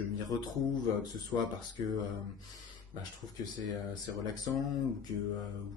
m'y retrouve, que ce soit parce que je trouve que c'est relaxant ou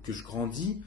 que je grandis.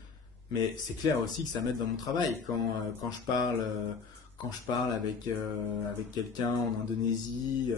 Mais c'est clair aussi que ça m'aide dans mon travail. Quand je parle avec quelqu'un en Indonésie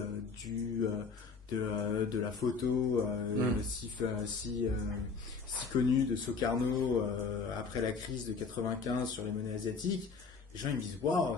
de la photo si connue de Sukarno après la crise de 95 sur les monnaies asiatiques, les gens ils me disent waouh,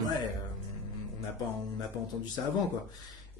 on n'a pas entendu ça avant quoi.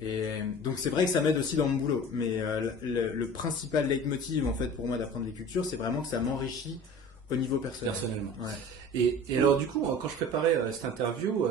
Et donc c'est vrai que ça m'aide aussi dans mon boulot, mais le principal leitmotiv en fait pour moi d'apprendre les cultures, c'est vraiment que ça m'enrichit au niveau personnel. Personnellement. Ouais. Et alors du coup, quand je préparais cette interview,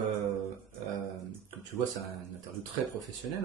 comme tu vois, c'est une interview très professionnelle,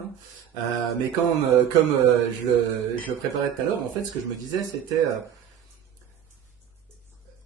hein, mais comme je le préparais tout à l'heure, en fait, ce que je me disais, c'était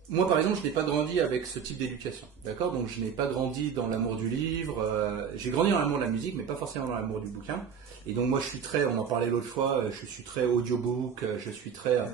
moi, par exemple, je n'ai pas grandi avec ce type d'éducation, d'accord? Donc, je n'ai pas grandi dans l'amour du livre. J'ai grandi dans l'amour de la musique, mais pas forcément dans l'amour du bouquin. Et donc, moi, je suis très, on en parlait l'autre fois, je suis très audiobook, je suis très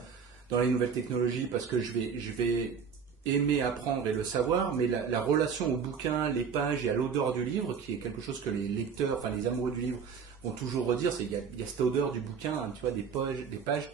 dans les nouvelles technologies parce que je vais aimer apprendre et le savoir, mais la relation au bouquin, les pages et à l'odeur du livre, qui est quelque chose que les lecteurs, enfin les amoureux du livre, vont toujours redire, c'est qu'il y a cette odeur du bouquin, hein, tu vois, des pages.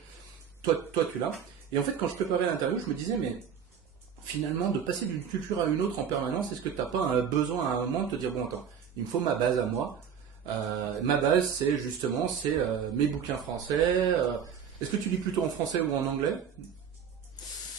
Toi, tu l'as. Et en fait, quand je préparais l'interview, je me disais, mais finalement, de passer d'une culture à une autre en permanence, est-ce que tu n'as pas un besoin à un moment de te dire, bon, attends, il me faut ma base à moi. Ma base, c'est mes bouquins français. Est-ce que tu lis plutôt en français ou en anglais?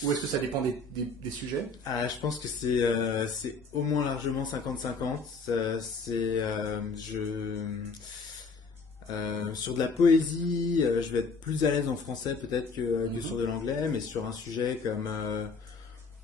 Ou est-ce que ça dépend des sujets? Je pense que c'est au moins largement 50-50. Sur de la poésie, je vais être plus à l'aise en français peut-être que sur de l'anglais, mais sur un sujet comme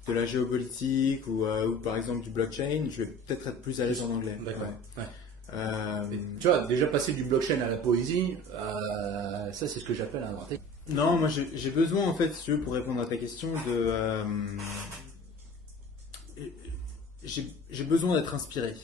de la géopolitique ou par exemple du blockchain, je vais peut-être être plus à l'aise en anglais. D'accord. Ouais. Ouais. Tu vois, déjà passer du blockchain à la poésie, ça c'est ce que j'appelle un inventer. Non, moi j'ai besoin en fait, si tu veux, pour répondre à ta question, j'ai besoin d'être inspiré.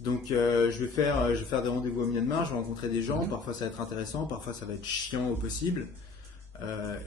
Donc je vais faire des rendez-vous au Myanmar, je vais rencontrer des gens, parfois ça va être intéressant, parfois ça va être chiant au possible.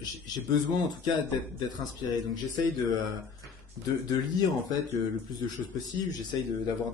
J'ai besoin en tout cas d'être inspiré. Donc j'essaye de lire en fait le plus de choses possible. J'essaye d'avoir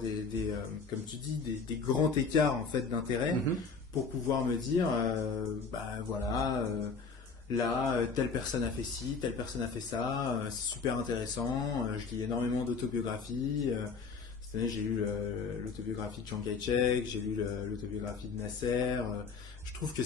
comme tu dis, des grands écarts en fait d'intérêt pour pouvoir me dire, là, telle personne a fait ci, telle personne a fait ça, c'est super intéressant. Je lis énormément d'autobiographies. Cette année, j'ai lu l'autobiographie de Chiang Kai-shek, j'ai lu l'autobiographie de Nasser. Je trouve que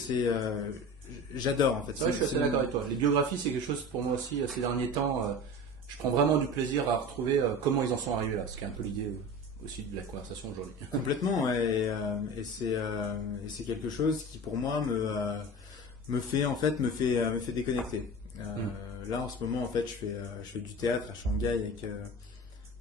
j'adore en fait. Ouais, je suis assez d'accord avec toi. Les biographies, c'est quelque chose pour moi aussi ces derniers temps. Je prends vraiment du plaisir à retrouver comment ils en sont arrivés là, ce qui est un peu l'idée aussi de la conversation aujourd'hui. Complètement, ouais, et c'est quelque chose qui pour moi me fait déconnecter. Là en ce moment en fait je fais du théâtre à Shanghai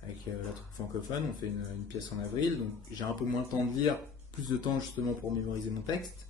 avec la troupe francophone, on fait une pièce en avril, donc j'ai un peu moins de temps de lire, plus de temps justement pour mémoriser mon texte.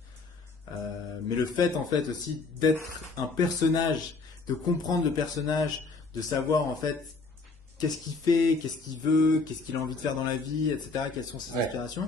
Mais le fait en fait aussi d'être un personnage, de comprendre le personnage, de savoir en fait qu'est-ce qu'il fait, qu'est-ce qu'il veut, qu'est-ce qu'il a envie de faire dans la vie, etc., quelles sont ses aspirations.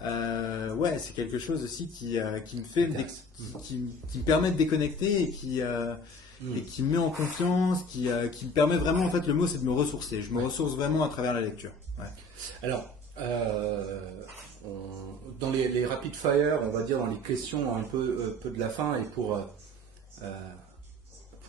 C'est quelque chose aussi qui me permet de déconnecter et qui me met en confiance, qui me permet vraiment, en fait, le mot c'est de me ressourcer. Je me ressource vraiment à travers la lecture. Ouais. Alors, dans les rapid fire, on va dire dans les questions un peu de la fin et pour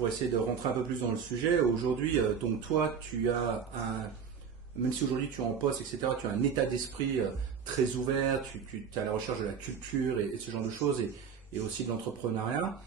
essayer de rentrer un peu plus dans le sujet, aujourd'hui, donc toi, tu as même si aujourd'hui tu es en poste, etc., tu as un état d'esprit très ouvert, tu es à la recherche de la culture et ce genre de choses et aussi de l'entrepreneuriat.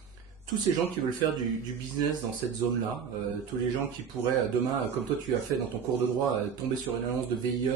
Tous ces gens qui veulent faire du business dans cette zone-là, tous les gens qui pourraient demain, comme toi tu as fait dans ton cours de droit, tomber sur une annonce de VIE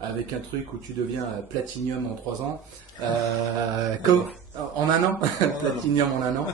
avec un truc où tu deviens platinium en 3 ans, en un an, platinium en un an.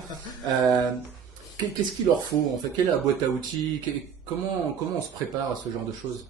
Qu'est-ce qu'il leur faut en fait? Quelle est la boîte à outils? Comment on se prépare à ce genre de choses?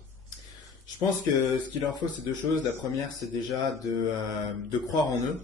Je pense que ce qu'il leur faut, c'est 2 choses. La première, c'est déjà de croire en eux,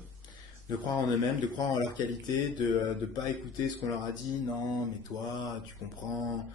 de croire en eux-mêmes, de croire en leur qualité, de ne pas écouter ce qu'on leur a dit. Non, mais toi, tu comprends.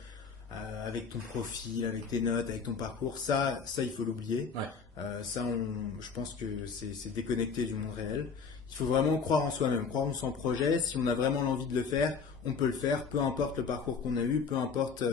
avec ton profil, avec tes notes, avec ton parcours, ça il faut l'oublier. Ouais. Je pense que c'est déconnecté du monde réel. Il faut vraiment croire en soi-même, croire en son projet. Si on a vraiment l'envie de le faire, on peut le faire, peu importe le parcours qu'on a eu, peu importe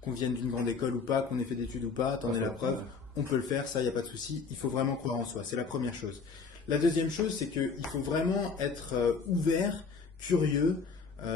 qu'on vienne d'une grande école ou pas, qu'on ait fait d'études ou pas, t'en es la preuve, on peut le faire, ça, il n'y a pas de souci. Il faut vraiment croire en soi, c'est la première chose. La deuxième chose, c'est qu'il faut vraiment être ouvert, curieux,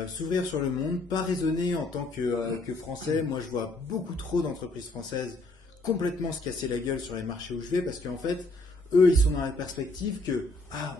s'ouvrir sur le monde, pas raisonner en tant que Français. Moi, je vois beaucoup trop d'entreprises françaises complètement se casser la gueule sur les marchés où je vais, parce qu'en fait, eux, ils sont dans la perspective que,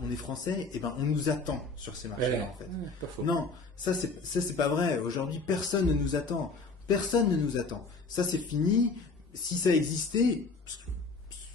on est français, et ben on nous attend sur ces marchés-là, en fait. Pas faux. Non, ça c'est pas vrai. Aujourd'hui, personne ne nous attend. Personne ne nous attend. Ça, c'est fini. Si ça existait,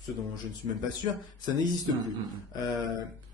ce dont je ne suis même pas sûr, ça n'existe plus.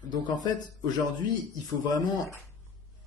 Donc en fait, aujourd'hui, il faut vraiment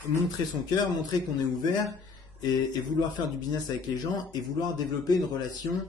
montrer son cœur, montrer qu'on est ouvert et vouloir faire du business avec les gens et vouloir développer une relation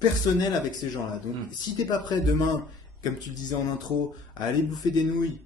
personnelle avec ces gens-là. Donc si tu n'es pas prêt demain, comme tu le disais en intro, à aller bouffer des nouilles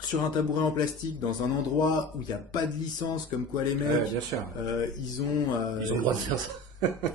sur un tabouret en plastique dans un endroit où il n'y a pas de licence, comme quoi les mecs, bien sûr. ils ont Ils ont le droit de faire ça.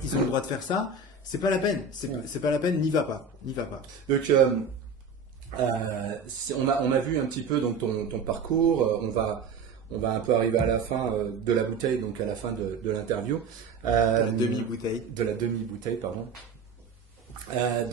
ils ont le droit de faire ça. C'est pas la peine. C'est pas la peine. N'y va pas. N'y va pas. Donc, on a vu un petit peu donc ton parcours. On va un peu arriver à la fin de la bouteille, donc à la fin de l'interview. La demi-bouteille. De la demi-bouteille, pardon. Alors,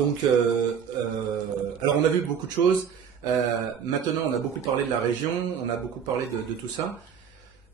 on a vu beaucoup de choses. Maintenant, on a beaucoup parlé de la région, on a beaucoup parlé de tout ça.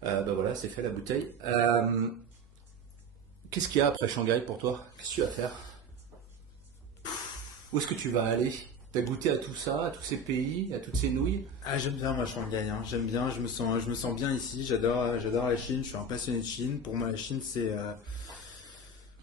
Voilà, c'est fait la bouteille. Qu'est-ce qu'il y a après Shanghai pour toi? Qu'est-ce que tu vas faire? Où est-ce que tu vas aller? Tu as goûté à tout ça, à tous ces pays, à toutes ces nouilles? J'aime bien moi Shanghai, hein. J'aime bien, je me sens bien ici, j'adore la Chine, je suis un passionné de Chine. Pour moi la Chine c'est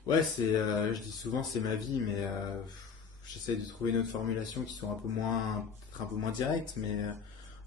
je dis souvent c'est ma vie, mais j'essaie de trouver une autre formulation qui soit peut-être un peu moins directe, mais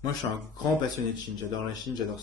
moi je suis un grand passionné de Chine, j'adore la Chine, j'adore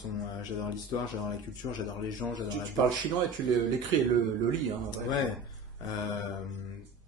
l'histoire, j'adore la culture, j'adore les gens, j'adore Tu parles chinois et tu l'écris et le lis, hein, ouais.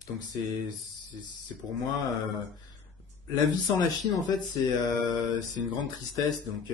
Donc c'est pour moi la vie sans la Chine en fait c'est une grande tristesse. Donc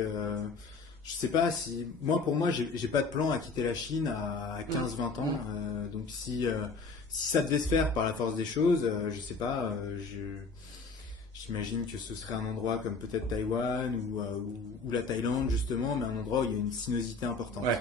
je sais pas si pour moi j'ai pas de plan à quitter la Chine à 15-20 ans. Donc si ça devait se faire par la force des choses, je sais pas, j'imagine que ce serait un endroit comme peut-être Taïwan ou la Thaïlande justement, mais un endroit où il y a une sinuosité importante. Ouais.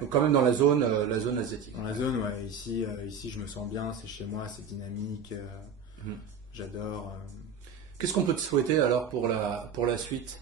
Donc quand même dans la zone asiatique. Dans la zone, ouais. Ici je me sens bien, c'est chez moi, c'est dynamique, j'adore. Qu'est-ce qu'on peut te souhaiter alors pour la suite?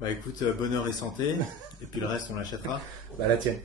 Bah écoute, bonheur et santé, et puis le reste on l'achètera. La tienne.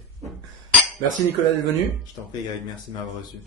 Merci Nicolas d'être venu. Je t'en prie Greg, merci de m'avoir reçu.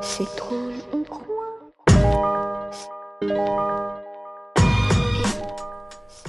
C'est trop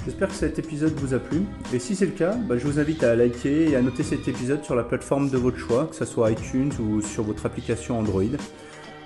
J'espère que cet épisode vous a plu, et si c'est le cas, je vous invite à liker et à noter cet épisode sur la plateforme de votre choix, que ce soit iTunes ou sur votre application Android.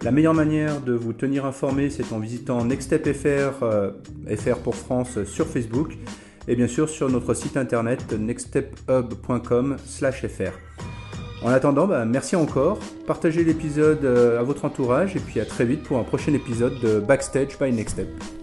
La meilleure manière de vous tenir informé, c'est en visitant NextStepFR, FR pour France, sur Facebook, et bien sûr sur notre site internet nextstephub.com/fr. En attendant, merci encore, partagez l'épisode à votre entourage, et puis à très vite pour un prochain épisode de Backstage by Nextstep.